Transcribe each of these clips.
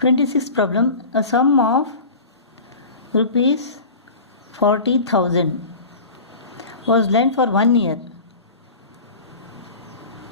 26th problem. A sum of rupees 40,000 was lent for 1 year.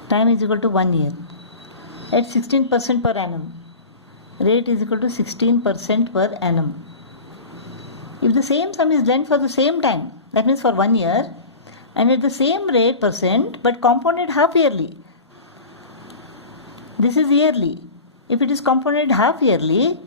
Time is equal to 1 year at 16% per annum. Rate is equal to 16% per annum. If the same sum is lent for the same time, that means for 1 year, and at the same rate percent but compounded half yearly, this is yearly. If it is compounded half yearly,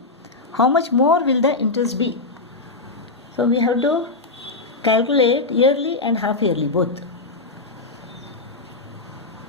how much more will the interest be? So we have to calculate yearly and half yearly both.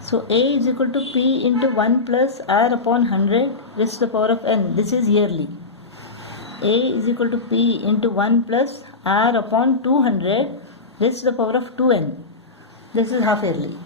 So A is equal to P into 1 plus R upon 100 raised to the power of n. This is yearly. A is equal to P into 1 plus R upon 200 raised to the power of 2n. This is half yearly.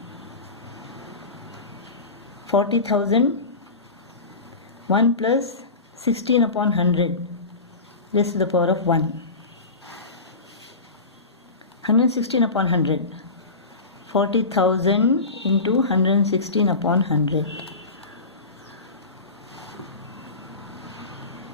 40,000 1 plus 16 upon 100 raised to the power of 1. 116 upon 100. 40,000 into 116 upon 100.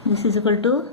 This is equal to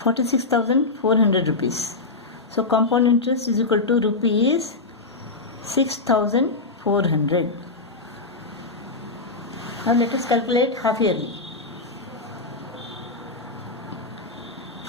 46,400 rupees. So compound interest is equal to rupees 6,400. Now let us calculate half yearly.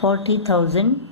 40,000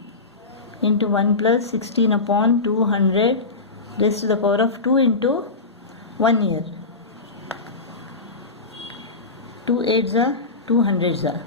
into 1 plus 16 upon 200 raised to the power of 2 into 1 year. 2 8s are 200s are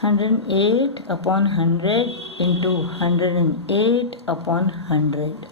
108 upon 100 into 108 upon 100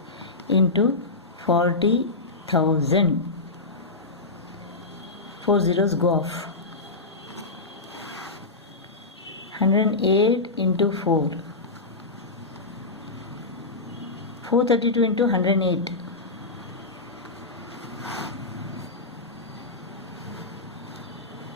into 40,000. 4 zeros go off. 108 into 4. 432 into 108.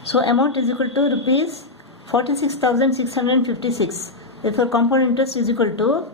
So amount is equal to rupees 46,656. Therefore compound interest is equal to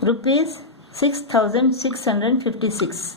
rupees 6,656.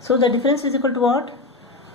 So the difference is equal to what?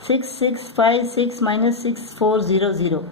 6656 minus 6400.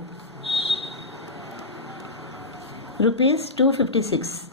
Rupees 256.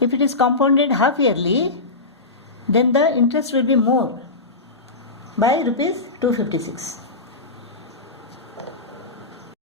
If it is compounded half yearly, then the interest will be more by rupees 256.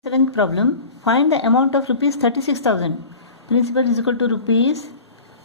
Seventh problem. Find the amount of rupees 36,000. Principal is equal to rupees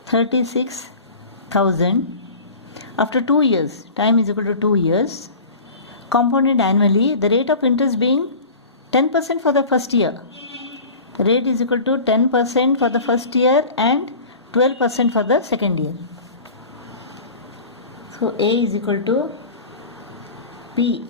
36,000 after 2 years. Time is equal to 2 years. Compounded annually, the rate of interest being 10% for the first year. The rate is equal to 10% for the first year and 12% for the second year. So A is equal to P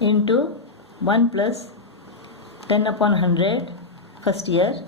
into 1 plus 10 upon 100 first year,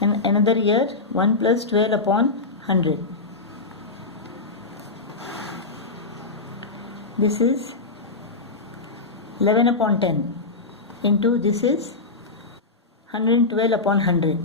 and another year 1 plus 12 upon 100. This is 11 upon 10 into this is 112 upon 100.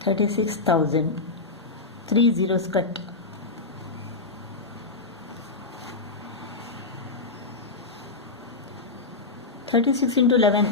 36,000. 3 zeros cut. (36 into 11).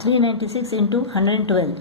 396 into 112.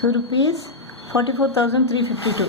So rupees 44,352.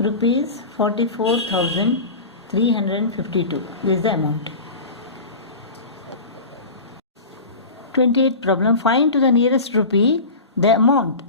Rupees 44,352. This is the amount. 28th problem. Find to the nearest rupee the amount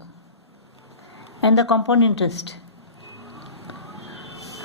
and the compound interest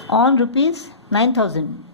on rupees 9,000.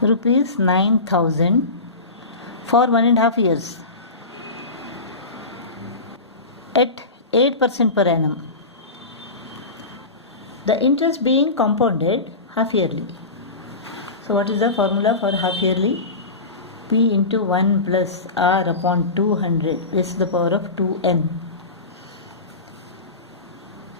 Rupees 9,000 for 1.5 years at 8% per annum. The interest being compounded half yearly. So what is the formula for half yearly? P into 1 plus R upon 200 raised to the power of 2n.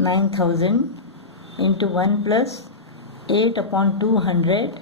9,000 into 1 plus 8 upon 200.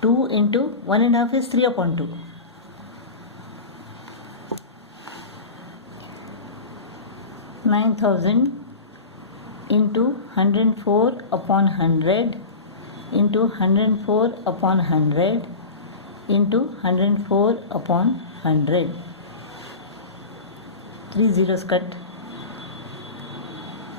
2 into 1.5 is 3 upon 2. 9,000 into 104 upon 100 into 104 upon 100 into 104 upon 100. 3 zeros cut.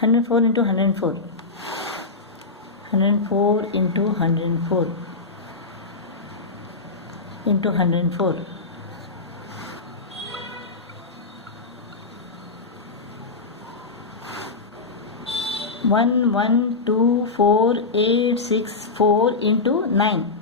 104 into 104. 104 into 104 into 104. 1124864 into 9.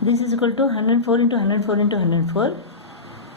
This is equal to 104 into 104 into 104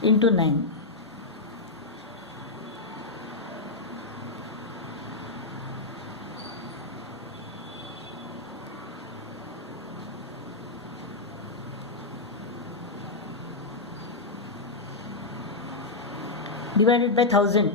into 9. Divided by 1000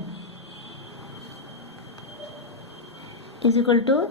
is equal to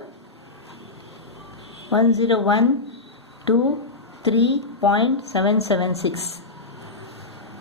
10123.776.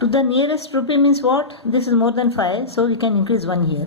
To the nearest rupee means what? This is more than 5, so we can increase 1 here.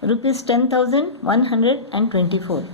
Rupees 10,124.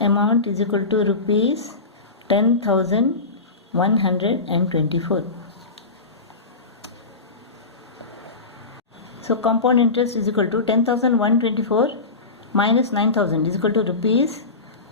Amount is equal to rupees 10,124. So compound interest is equal to 10,124 minus 9,000 is equal to rupees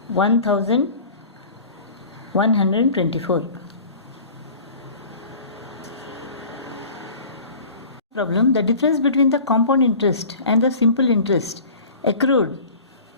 1,124. Problem: the difference between the compound interest and the simple interest accrued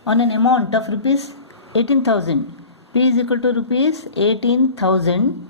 on an amount of rupees 18,000. P is equal to rupees 18,000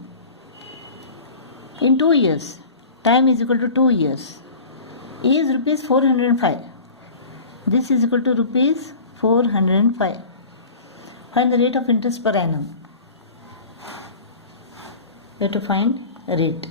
in 2 years. Time is equal to 2 years. A is rupees 405. This is equal to rupees 405. Find the rate of interest per annum. We have to find a rate.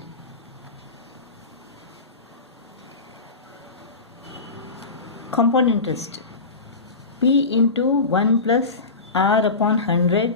Compound interest. P into 1 plus R upon 100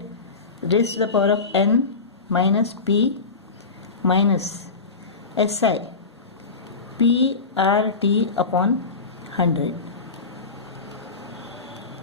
raised to the power of n minus P minus SI PRT upon 100.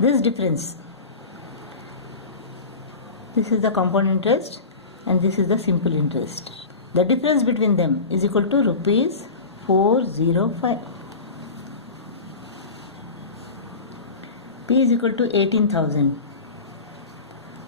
This difference, this is the compound interest and this is the simple interest. The difference between them is equal to rupees 405. P is equal to 18,000.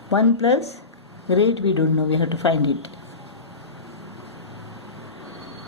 1 plus rate we don't know, we have to find it.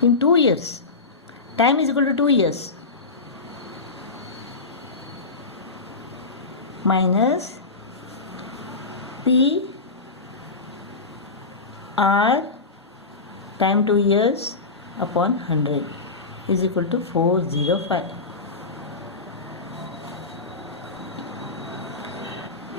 In 2 years. Time is equal to 2 years. Minus P R time 2 years upon 100 is equal to 405.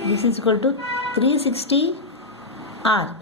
This is equal to 360 R.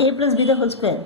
A plus B the whole square.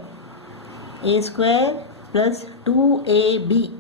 A square plus 2AB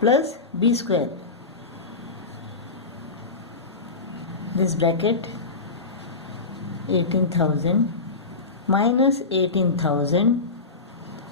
plus B square. This bracket 18,000 minus 18,000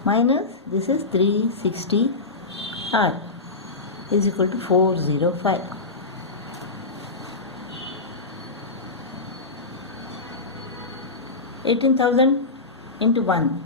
minus this is 360 R is equal to 405. $18,000 into 1.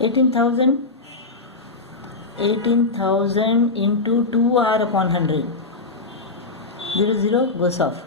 18,000 into 2R upon 100. 0, 0 goes off.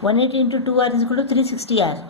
180 into 2R is equal to 360R.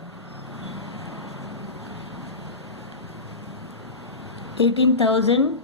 18,000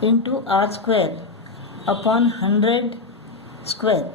into R square upon 100 square.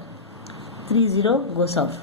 30 goes off.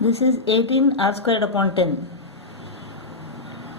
This is 18 R squared upon 10.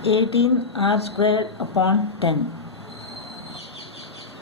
18 R squared upon 10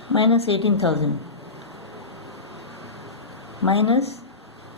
minus 18,000 minus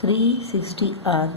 360 R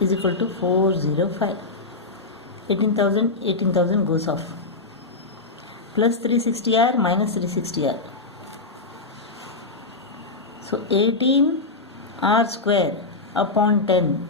is equal to 405. 18,000 goes off. Plus 360R minus 360R. So 18R square upon 10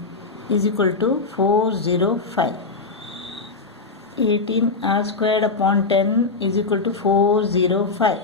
is equal to 405. 18R squared upon 10 is equal to 405.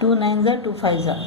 2 9s are 2 5s are.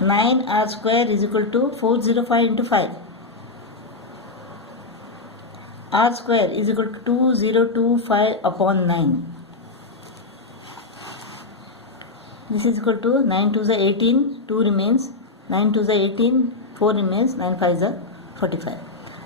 9R square is equal to 405 into 5. R square is equal to 2025 upon 9. This is equal to 9 2s are 18, 2 remains, 9 2s are 18, 4 remains, 9 5s are 45.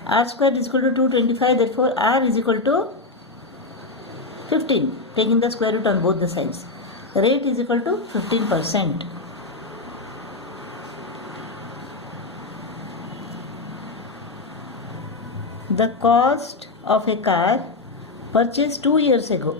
R square is equal to 225, therefore R is equal to 15, taking the square root on both the sides. Rate is equal to 15%. The cost of a car purchased 2 years ago.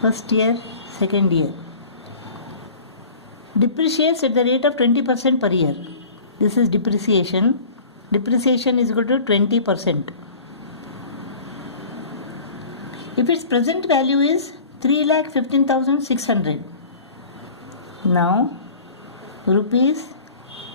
First year, second year. Depreciates at the rate of 20% per year. This is depreciation. Depreciation is equal to 20%. If its present value is 3,15,600. Now, rupees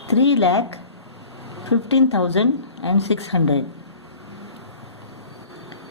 3,15,600.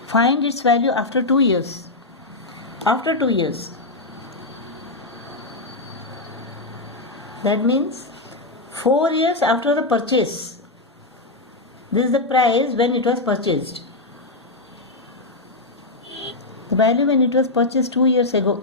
Find its value after 2 years. After 2 years. That means 4 years after the purchase. This is the price when it was purchased. The value when it was purchased 2 years ago.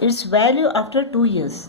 Its value after 2 years.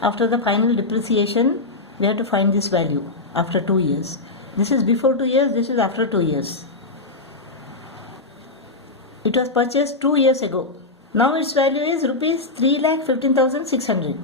After the final depreciation, we have to find this value after 2 years. This is before 2 years, this is after 2 years. It was purchased 2 years ago. Now its value is rupees 3,15,600.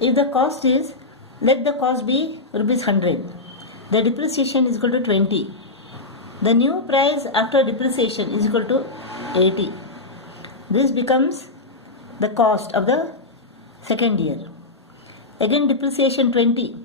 If the cost is, let the cost be rupees 100. The depreciation is equal to 20. The new price after depreciation is equal to 80. This becomes the cost of the second year. Again depreciation 20.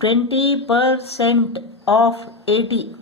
20% of 80.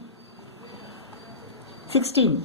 16.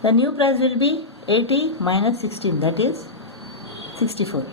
The new price will be 80 minus 16, that is 64.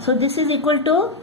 So this is equal to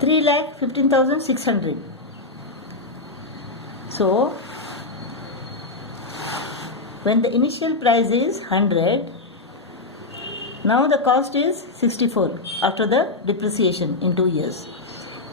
3,15,600. So when the initial price is 100, now the cost is 64 after the depreciation in 2 years.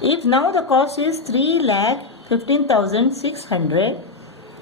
If now the cost is 3,15,600,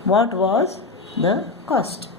what was the cost?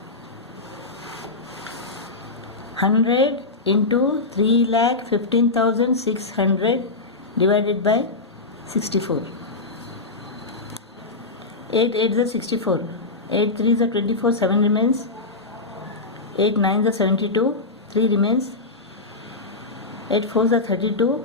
100 into 3,15,600 divided by 64. 8 8s are 64. 8 3s are 24, 7 remains. 8 9s are 72, 3 remains. 8 4s are 32,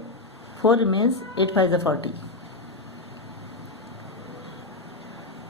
4 remains. 8 5s are 40.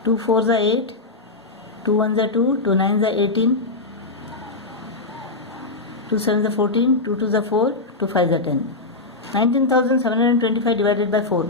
2 4s are 8, 2 1s are 2, 2 9s are 18, 2 7s are 14, 2 2s are 4, 2 5s are 10. 19,725 divided by 4.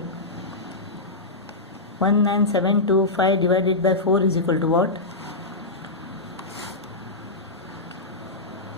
19725 divided by 4 is equal to what?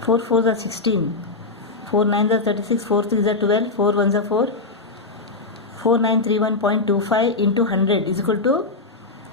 4 4s are 16, 4 9s are 36, 4 3s are 12, 4 1s are 4. 4931.25 into 100 is equal to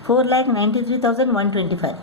4,93,125.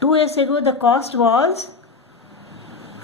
2 years ago the cost was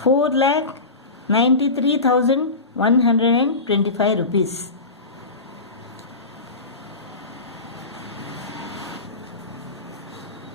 4,93,125 rupees.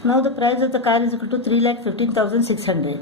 Now the price of the car is equal to 3,15,600.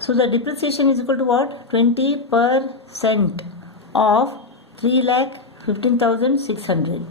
So the depreciation is equal to what? 20% of 3,15,600.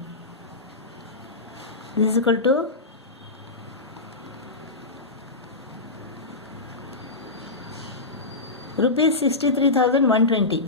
This is equal to rupees 63,120.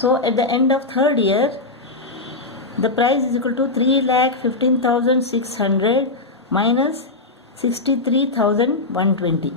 So at the end of third year, the price is equal to 3,15,600 minus 63,120.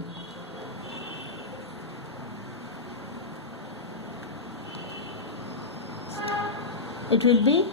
It will be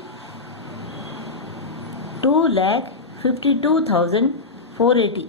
2,52,480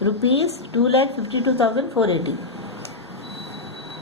rupees. 2,52,480.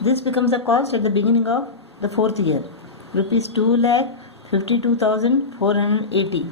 This becomes the cost at the beginning of the fourth year. Rupees 2,52,480.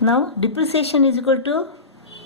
Now depreciation is equal to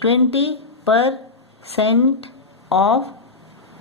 20% of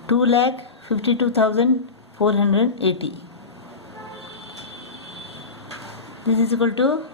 2,52,480. This is equal to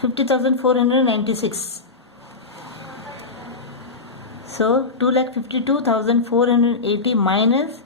50,496. So 2,52,480 minus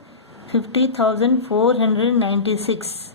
50,496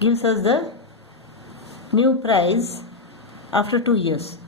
gives us the new price after 2 years.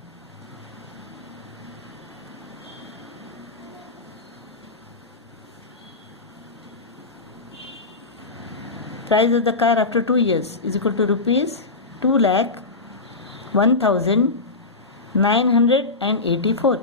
Price of the car after 2 years is equal to rupees 2,01,984.